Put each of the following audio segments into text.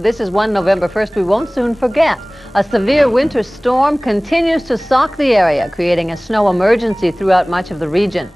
This is one November 1st we won't soon forget. A severe winter storm continues to sock the area, creating a snow emergency throughout much of the region.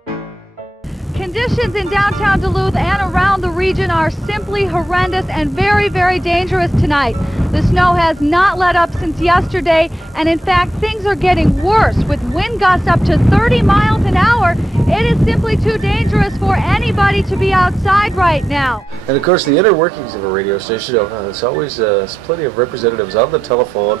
Conditions in downtown Duluth and around the region are simply horrendous and very, very dangerous tonight. The snow has not let up since yesterday, and in fact things are getting worse with wind gusts up to 30 miles an hour. It is simply too dangerous for anybody to be outside right now. And of course the inner workings of a radio station, there's always plenty of representatives on the telephone.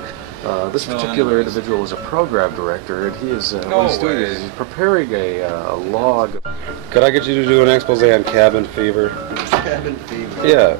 This particular individual is a program director, and he is what he's doing is he's preparing a log. Could I get you to do an expose on cabin fever? Cabin fever? Yeah.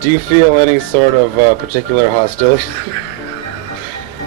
Do you feel any sort of particular hostility?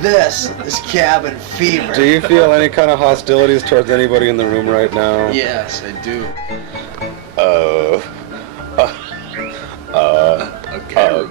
This is cabin fever. Do you feel any kind of hostilities towards anybody in the room right now? Yes, I do. A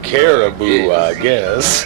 caribou, I guess.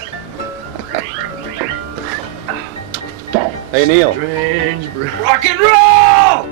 Hey, Neil. Strange Rock and roll!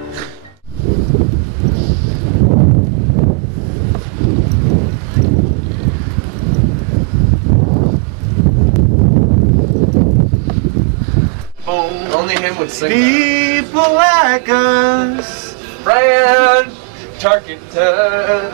Only him would sing People like us, Brian Tarkenton.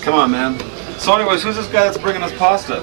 Come on, man. So anyways, who's this guy that's bringing us pasta?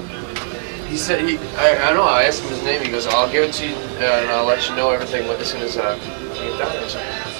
He said I don't know, I asked him his name, he goes, I'll give it to you and I'll let you know everything as soon as I get down there.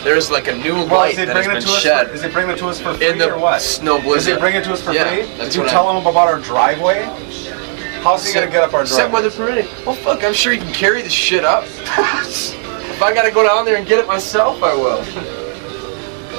There's like a new light that has been shed. Is he bringing it to us for free in the or what? snow blizzard. Is he bringing it to us for free? That's Did you tell him about our driveway? How's he going to get up our driveway? Set weather permitting. Well, fuck, I'm sure you can carry this shit up. If I gotta go down there and get it myself, I will.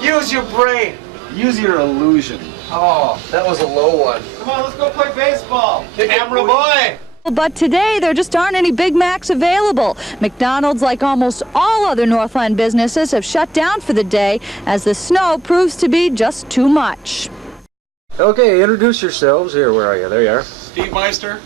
Use your brain. Use your illusion. Oh, that was a low one. Come on, let's go play baseball. Camera boy. But today, there just aren't any Big Macs available. McDonald's, like almost all other Northland businesses, have shut down for the day as the snow proves to be just too much. Okay, introduce yourselves. Here, where are you? There you are. Steve Meister.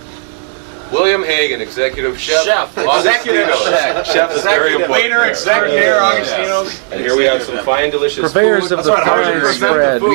William Hagan, executive chef. Executive chef. Chef is very important. Waiter, executive, Augustino's. And here we have some fine, delicious Purveyors food. of the fine spread. For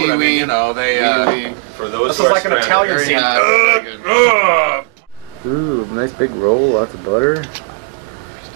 those This who is are like an Italian scene. Ooh, nice big roll, lots of butter.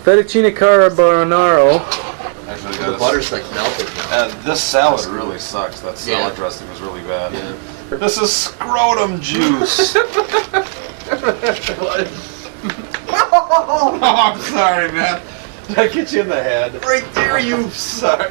Fettuccine carbonaro. The butter's like melted. This salad really sucks. That salad dressing was really bad. Yeah. This is scrotum juice. Oh, I'm sorry, man. Did I get you in the head? Right there, you sorry.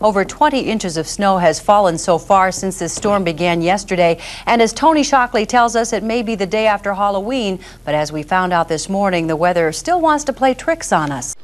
Over 20 inches of snow has fallen so far since this storm began yesterday, and as Tony Shockley tells us, it may be the day after Halloween, but as we found out this morning, the weather still wants to play tricks on us.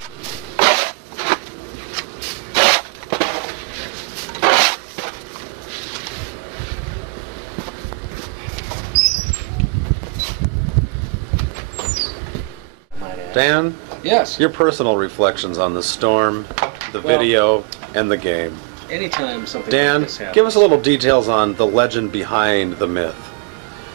Dan? Yes. Your personal reflections on the storm, the video, and the game. Anytime something Dan, like this happens. give us a little details on the legend behind the myth.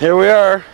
Here we are,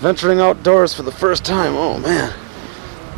venturing outdoors for the first time. Oh man,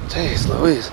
jeez Louise.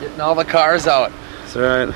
Getting all the cars out. That's right.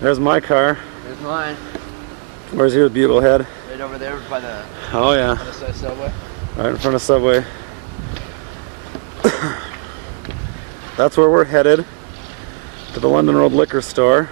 There's my car. There's mine. Where's your Buglehead? Right over there by the Oh yeah. subway. Right in front of Subway. That's where we're headed, to the London Road Liquor Store.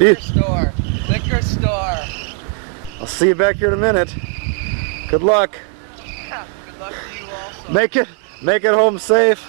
Liquor store. Liquor store. I'll see you back here in a minute. Good luck. Yeah, good luck to you also. Make it home safe.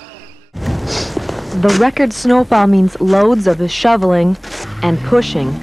The record snowfall means loads of shoveling and pushing.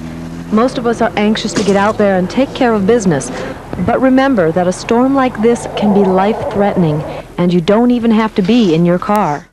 Most of us are anxious to get out there and take care of business. But remember that a storm like this can be life-threatening, and you don't even have to be in your car.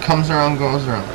Comes around, goes around.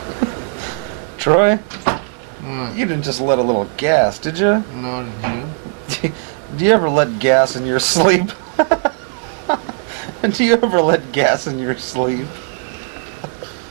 Troy, You didn't just let a little gas, did you? No, did you? Do you ever let gas in your sleep? Do you ever let gas in your sleep?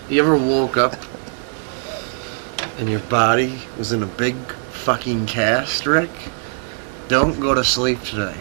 You ever woke up and your body was in a big fucking cast, Rick? Don't go to sleep tonight.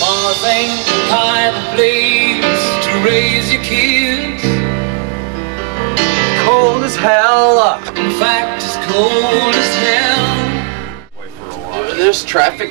Mars ain't the kind of place to raise your kids. Cold as hell. In fact, it's cold as hell. There's traffic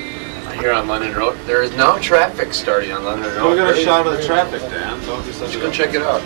here on London Road. There is no traffic starting on London Road. Go get a shot of the traffic, Dan. Don't be such Let's go check it out.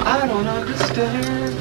I don't understand.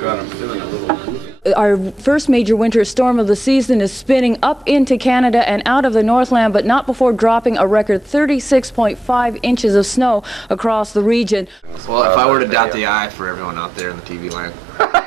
God, I'm feeling a little goofy. Our first major winter storm of the season is spinning up into Canada and out of the Northland, but not before dropping a record 36.5 inches of snow across the region. Well, if I were to dot the I for everyone out there in the TV land.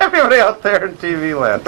Everybody out there in TV land.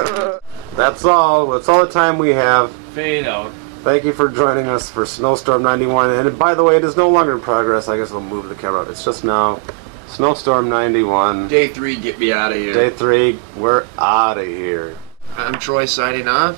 That's all. That's all the time we have. Fade out. Thank you for joining us for Snowstorm 91. And by the way, it is no longer in progress. I guess we'll move the camera up. It's just now Snowstorm 91. Day 3, get me out of here. Day 3, we're out of here. I'm Troy signing off.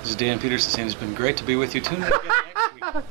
This is Dan Peterson saying it's been great to be with you. Tune in again next week.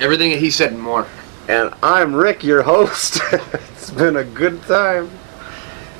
Everything that he said and more. And I'm Rick, your host. It's been a good time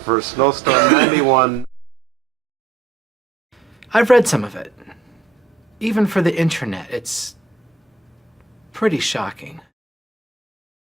for Snowstorm 91. I've read some of it. Even for the internet, it's pretty shocking.